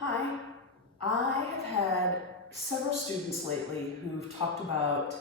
Hi, I have had several students lately who've talked about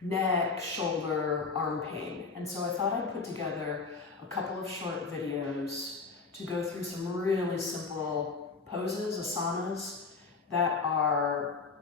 neck, shoulder, arm pain, and so I thought I'd put together a couple of short videos to go through some really simple poses, asanas, that are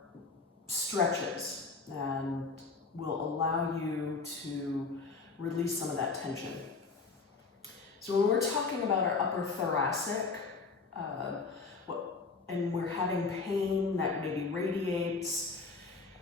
stretches and will allow you to release some of that tension. So when we're talking about our upper thoracic, and we're having pain that maybe radiates,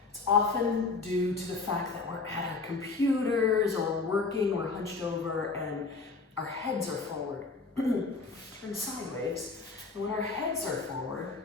it's often due to the fact that we're at our computers or we're working, we're hunched over, and our heads are forward, turned sideways. And when our heads are forward,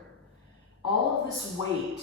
all of this weight,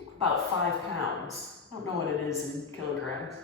it's about 5 pounds, I don't know what it is in kilograms,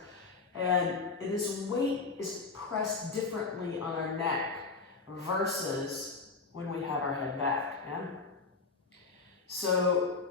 and this weight is pressed differently on our neck versus when we have our head back, yeah? So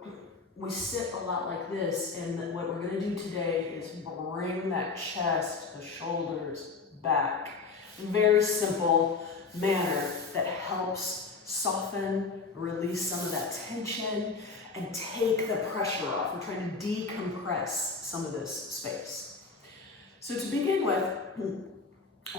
we sit a lot like this, and what we're going to do today is bring that chest, the shoulders back in a very simple manner that helps soften, release some of that tension, and take the pressure off. We're trying to decompress some of this space. So to begin with,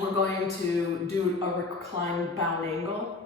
we're going to do a reclined bound angle.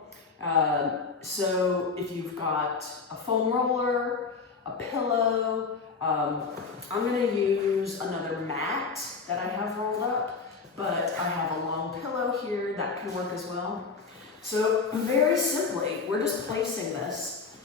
So if you've got a foam roller, a pillow, I'm going to use another mat that I have rolled up, but I have a long pillow here that can work as well. So very simply, we're just placing this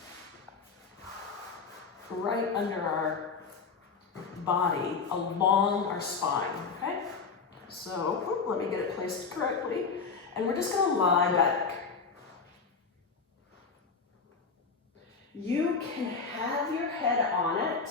right under our body, along our spine, okay? So let me get it placed correctly, and we're just going to lie back. You can have your head on it,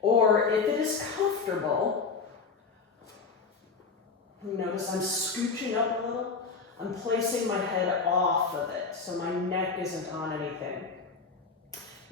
or if it is comfortable, notice I'm scooching up a little. I'm placing my head off of it, so my neck isn't on anything.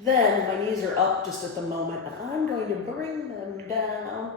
Then my knees are up just at the moment, and I'm going to bring them down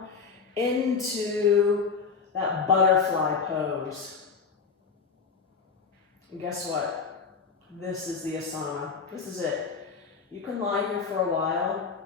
into that butterfly pose. And guess what? This is the asana. This is it. You can lie here for a while.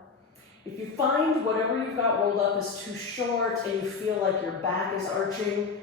If you find whatever you've got rolled up is too short and you feel like your back is arching,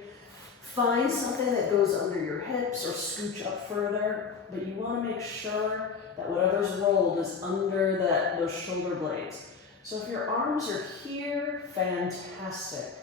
find something that goes under your hips or scooch up further, but you want to make sure that whatever's rolled is under those shoulder blades. So if your arms are here, fantastic.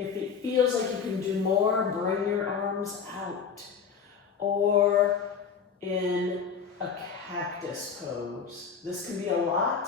If it feels like you can do more, bring your arms out. Or in a cactus pose. This can be a lot.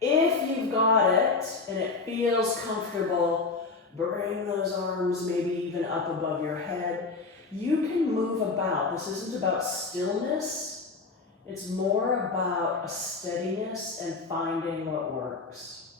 If you've got it and it feels comfortable, bring those arms maybe even up above your head. You can move about. This isn't about stillness. It's more about a steadiness and finding what works.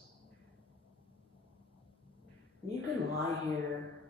You can lie here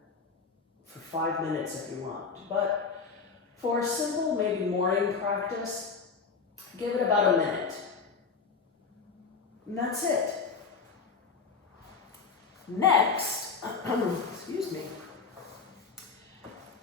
for 5 minutes if you want, but for a simple, maybe morning practice, give it about a minute. And that's it. Next, excuse me,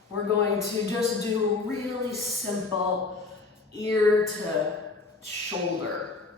we're going to just do a really simple ear to shoulder.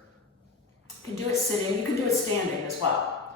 You can do it sitting, you can do it standing as well.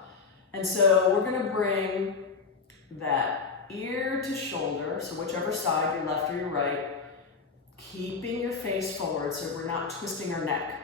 And so we're going to bring that ear to shoulder, so whichever side, your left or your right, keeping your face forward so we're not twisting our neck.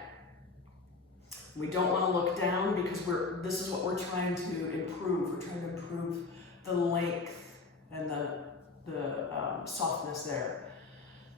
We don't want to look down because this is what we're trying to improve. We're trying to improve the length and the softness there.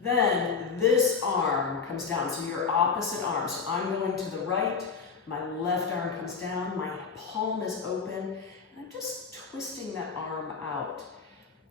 Then this arm comes down, so your opposite arm. So I'm going to the right, my left arm comes down, my palm is open, and I'm just twisting that arm out.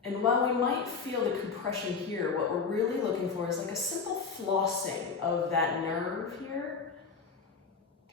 And while we might feel the compression here, what we're really looking for is like a simple flossing of that nerve here.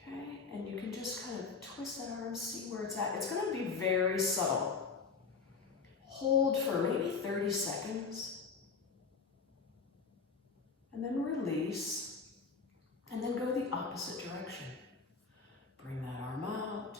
Okay, and you can just kind of twist that arm, see where it's at. It's going to be very subtle. Hold for maybe 30 seconds. And then release. And then go the opposite direction. Bring that arm out.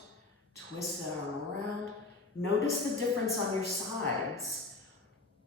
Twist that arm around. Notice the difference on your sides,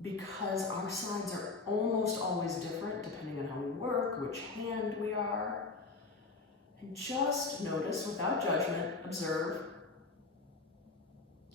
because our sides are almost always different depending on how we work, which hand we are. And just notice without judgment, observe.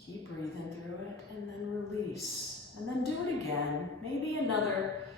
Keep breathing through it and then release. And then do it again, maybe another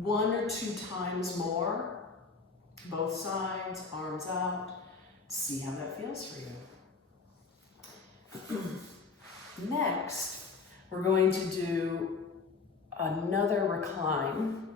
1 or 2 times more. Both sides, arms out. See how that feels for you. Next, we're going to do another recline.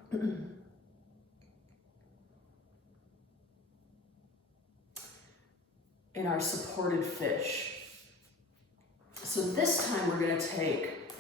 In our supported fish. So this time we're going to take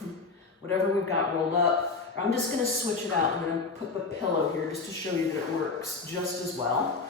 whatever we've got rolled up. I'm just going to switch it out. I'm going to put the pillow here just to show you that it works just as well.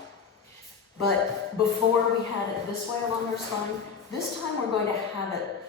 But before we had it this way along our spine, this time we're going to have it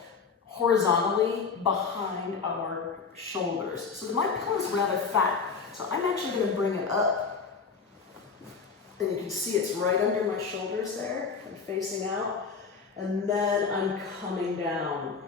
horizontally behind our shoulders. So my pillow is rather fat, so I'm actually going to bring it up. And you can see it's right under my shoulders there, kind of facing out. And then I'm coming down.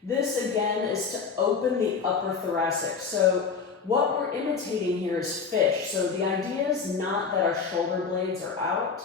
This again is to open the upper thoracic. So what we're imitating here is fish. So the idea is not that our shoulder blades are out,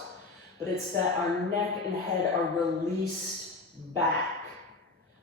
but it's that our neck and head are released back.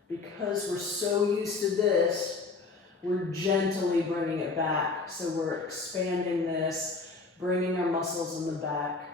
Because we're so used to this, we're gently bringing it back. So we're expanding this, bringing our muscles in the back.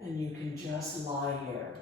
And you can just lie here.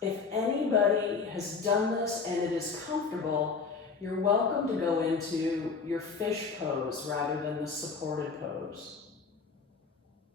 If anybody has done this and it is comfortable, you're welcome to go into your fish pose rather than the supported pose.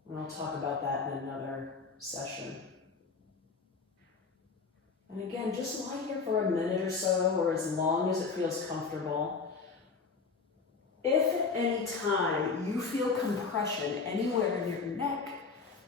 And I'll talk about that in another session. And again, just lie here for a minute or so, or as long as it feels comfortable. If at any time you feel compression anywhere in your neck,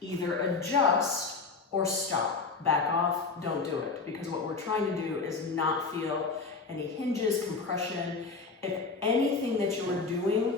either adjust or stop. Back off, don't do it, because what we're trying to do is not feel any hinges, compression. If anything that you are doing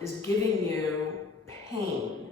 is giving you pain,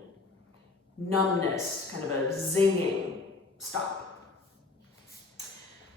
numbness, kind of a zinging, stop.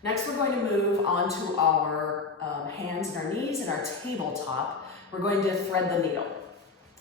Next, we're going to move on to our hands and our knees and our tabletop. We're going to thread the needle.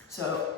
So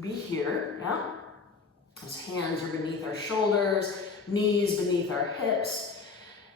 be here, yeah? Those hands are beneath our shoulders, knees beneath our hips,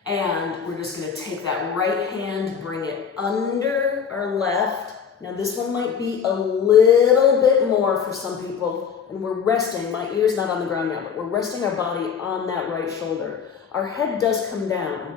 and we're just going to take that right hand, bring it under our left. Now this one might be a little bit more for some people, and we're resting, my ear's not on the ground now, but we're resting our body on that right shoulder. Our head does come down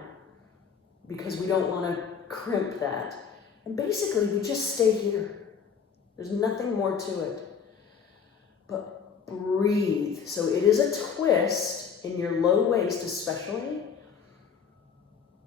because we don't want to crimp that. And basically we just stay here. There's nothing more to it. But breathe. So it is a twist in your low waist especially.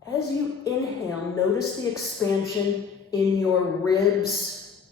As you inhale, notice the expansion in your ribs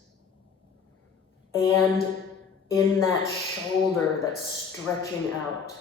and in that shoulder that's stretching out.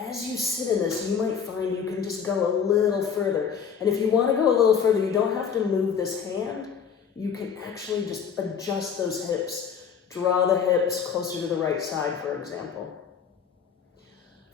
As you sit in this, you might find you can just go a little further. And if you want to go a little further, you don't have to move this hand. You can actually just adjust those hips. Draw the hips closer to the right side, for example.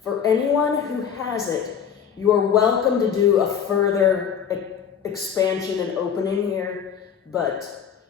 For anyone who has it, you are welcome to do a further expansion and opening here, but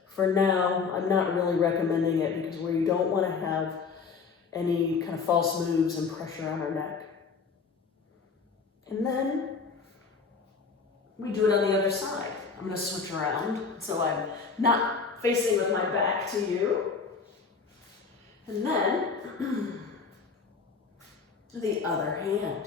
for now, I'm not really recommending it because we don't want to have any kind of false moves and pressure on our neck. And then we do it on the other side. I'm going to switch around so I'm not facing with my back to you. And then the other hand.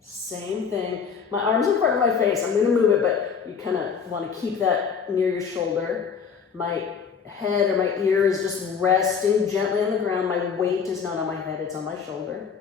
Same thing. My arm's in front of my face. I'm going to move it, but you kind of want to keep that near your shoulder. My head or my ear is just resting gently on the ground. My weight is not on my head, it's on my shoulder.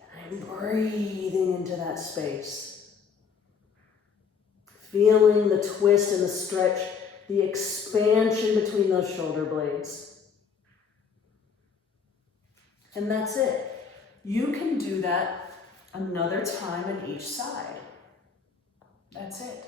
And I'm breathing into that space. Feeling the twist and the stretch, the expansion between those shoulder blades. And that's it. You can do that another time on each side. That's it.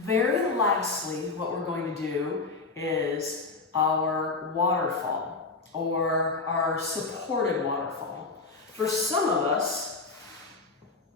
Very lastly, what we're going to do is our waterfall, or our supported waterfall. For some of us,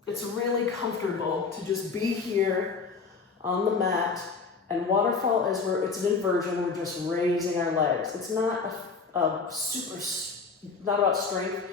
it's really comfortable to just be here on the mat And waterfall is where it's an inversion, we're just raising our legs. It's not not about strength,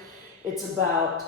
it's about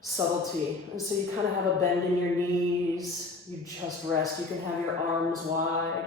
subtlety. And so you kind of have a bend in your knees, you just rest, you can have your arms wide.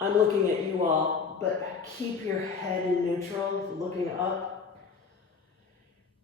I'm looking at you all, but keep your head in neutral, looking up.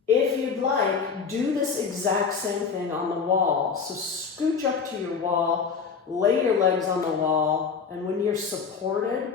If you'd like, do this exact same thing on the wall. So scooch up to your wall, lay your legs on the wall, and when you're supported,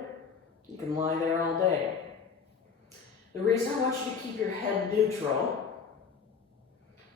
you can lie there all day. The reason I want you to keep your head neutral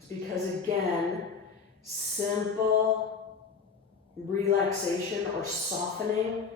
is because, again, simple relaxation or softening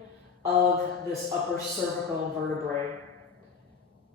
of this upper cervical vertebrae.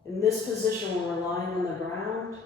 In this position, when we're lying on the ground,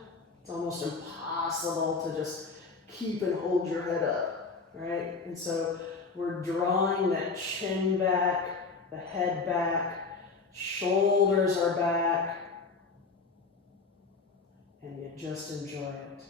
it's almost impossible to just keep and hold your head up, right? And so we're drawing that chin back, the head back, shoulders are back, and you just enjoy it.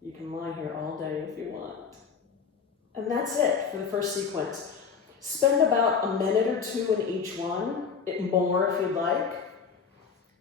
You can lie here all day if you want. And that's it for the first sequence. Spend about a minute or two in each one, more if you'd like,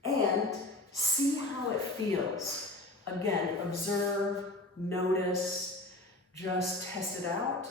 and see how it feels. Again, observe, notice, just test it out.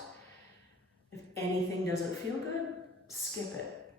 If anything doesn't feel good, skip it.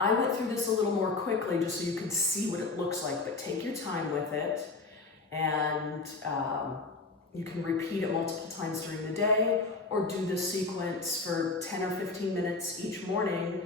I went through this a little more quickly just so you could see what it looks like, but take your time with it, and you can repeat it multiple times during the day, or do the sequence for 10 or 15 minutes each morning,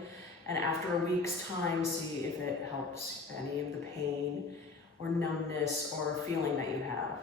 and after a week's time, see if it helps any of the pain or numbness or feeling that you have.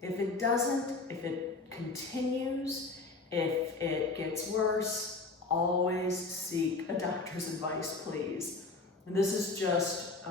If it doesn't, if it continues, if it gets worse, always seek a doctor's advice, please. And this is just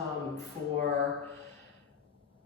for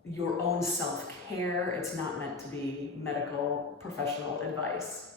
your own self-care. It's not meant to be medical professional advice.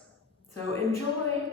So enjoy.